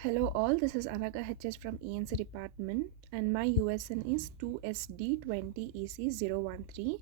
Hello all, this is Anaga HS from ENC department and my USN is 2SD20EC013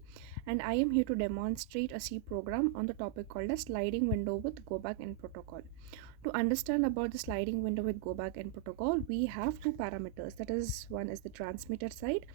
and I am here to demonstrate a C program on the topic called a sliding window with Go Backend protocol. To understand about the sliding window with Go Backend protocol, we have two parameters, that is one is the transmitter side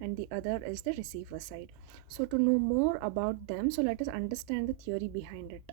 and the other is the receiver side. So to know more about them, so let us understand the theory behind it.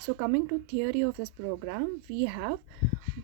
So coming to theory of this program, we have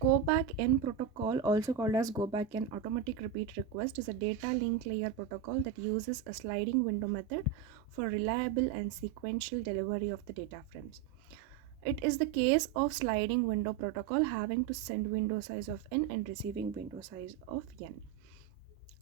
Go Back N protocol, also called as Go Back N automatic repeat request, is a data link layer protocol that uses a sliding window method for reliable and sequential delivery of the data frames. It is the case of sliding window protocol having to send window size of n and receiving window size of n.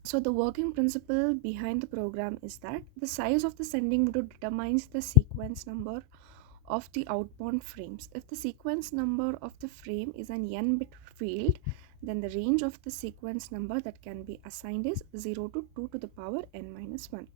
So the working principle behind the program is that the size of the sending window determines the sequence number of the outbound frames. If the sequence number of the frame is an n-bit field, then the range of the sequence number that can be assigned is 0 to 2 to the power n minus 1.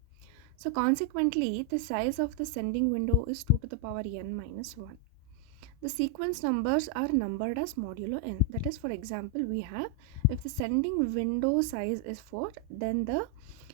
So consequently, the size of the sending window is 2 to the power n minus 1. The sequence numbers are numbered as modulo n. That is, for example, we have, if the sending window size is 4, then the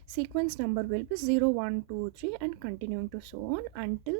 sequence number will be 0, 1, 2, 3 and continuing to so on until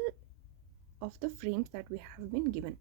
of the frames that we have been given.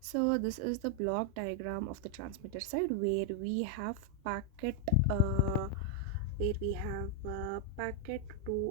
So this is the block diagram of the transmitter side where we have packet 2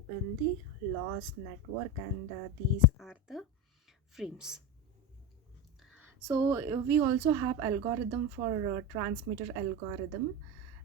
in the loss network, and these are the frames. So we also have algorithm for transmitter algorithm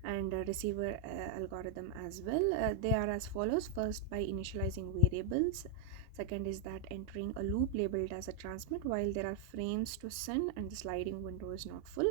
and receiver algorithm as well. They are as follows: first, by initializing variables; second is that entering a loop labeled as a transmit while there are frames to send and the sliding window is not full;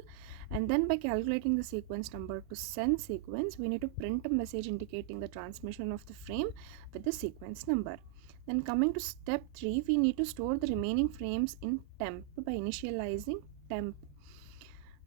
and then by calculating the sequence number to send sequence, we need to print a message indicating the transmission of the frame with the sequence number. Then coming to step 3, we need to store the remaining frames in temp by initializing temp.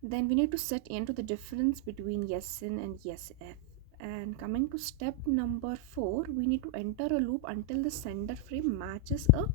Then we need to set n to the difference between SN and SF. And coming to step number 4, we need to enter a loop until the sender frame matches a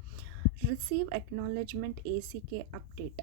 receive acknowledgement ACK update.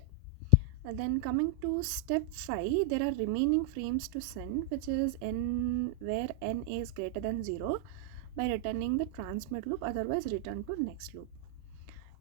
And then coming to step 5, there are remaining frames to send, which is n where n is greater than 0 by returning the transmit loop, otherwise return to next loop.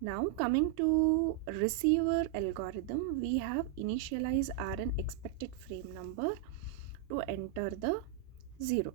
Now coming to receiver algorithm, we have initialize Rn expected frame number to enter the 0.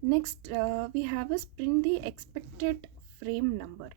Next we have a print the expected frame number.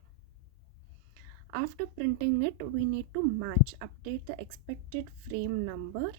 After printing it, we need to update the expected frame number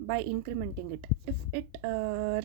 by incrementing it. If it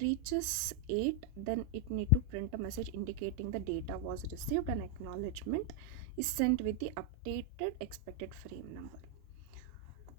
reaches 8, then it need to print a message indicating the data was received and acknowledgement is sent with the updated expected frame number.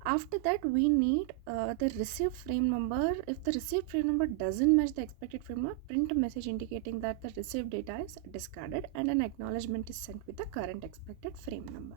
After that, we need the received frame number. If the received frame number doesn't match the expected frame number, print a message indicating that the received data is discarded and an acknowledgement is sent with the current expected frame number.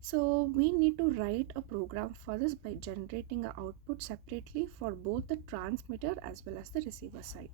So we need to write a program for this by generating an output separately for both the transmitter as well as the receiver side.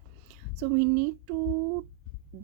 So we need to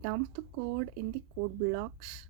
dump the code in the code blocks.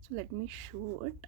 So let me show it.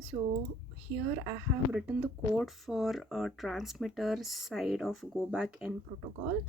So here I have written the code for a transmitter side of Go Back N protocol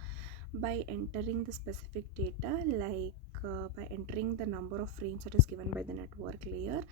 by entering the specific data, like by entering the number of frames that is given by the network layer,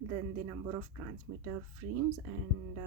then the number of transmitter frames, and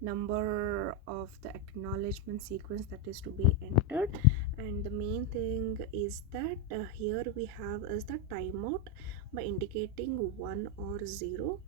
number of the acknowledgement sequence that is to be entered. And the main thing is that here we have is the timeout by indicating 1 or 0,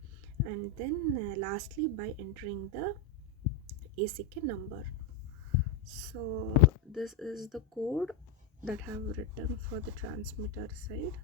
and then lastly by entering the ACK number. So this is the code that I have written for the transmitter side.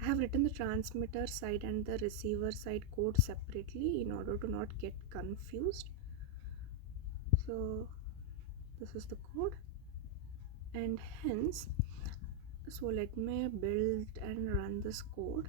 I have written the transmitter side and the receiver side code separately in order to not get confused. So this is the code, and hence, so let me build and run this code.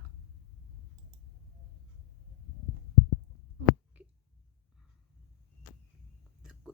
Okay.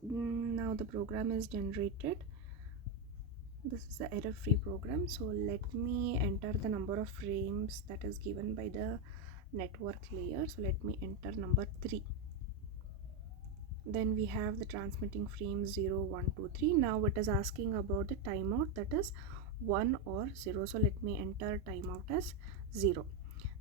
Now the program is generated. This is the error free program. So let me enter the number of frames that is given by the network layer. So let me enter number 3. Then we have the transmitting frame 0, 1, 2, 3. Now it is asking about the timeout, that is 1 or 0. So let me enter timeout as 0.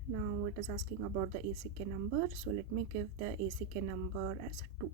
Now it is asking about the ACK number, so let me give the ACK number as 2.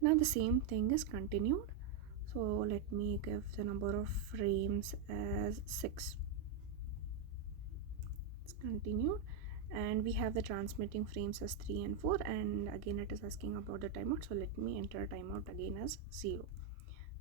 Now the same thing is continued, so let me give the number of frames as 6. It's continued, and we have the transmitting frames as 3 and 4, and again it is asking about the timeout, so let me enter timeout again as 0.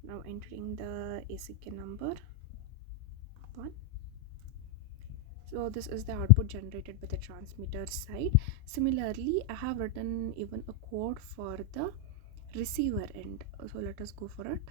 Now entering the ACK number 1. So this is the output generated by the transmitter side. Similarly, I have written even a code for the receiver end, so let us go for it.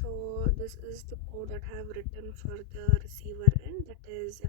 So this is the code that I have written for the receiver end, that is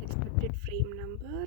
expected frame number,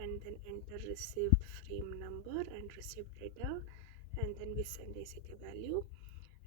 and then enter received frame number and received data, and then we send ACK value,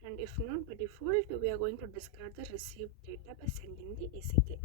and if not, by default we are going to discard the received data by sending the ACK.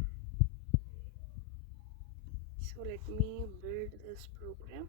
So let me build this program.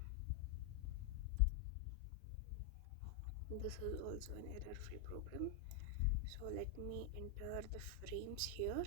This is also an error-free program, so let me enter the frames here.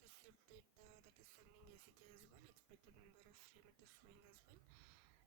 Received data, that is sending ACK as 1, expected number of frame it is showing as 1.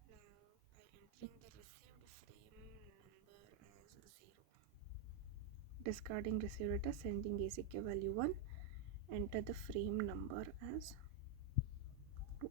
Now by entering the received frame number as 0, discarding received data, sending ACK value 1, enter the frame number as 2.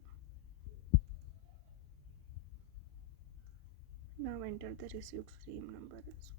Now enter the received frame number as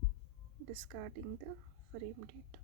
1, discarding the frame data.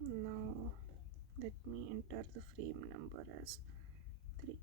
Now let me enter the frame number as 3.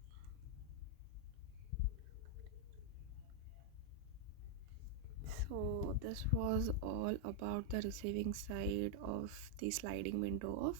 So this was all about the receiving side of the sliding window of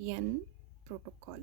N protocol.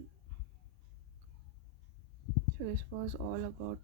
So this was all about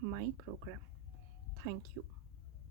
my program. Thank you.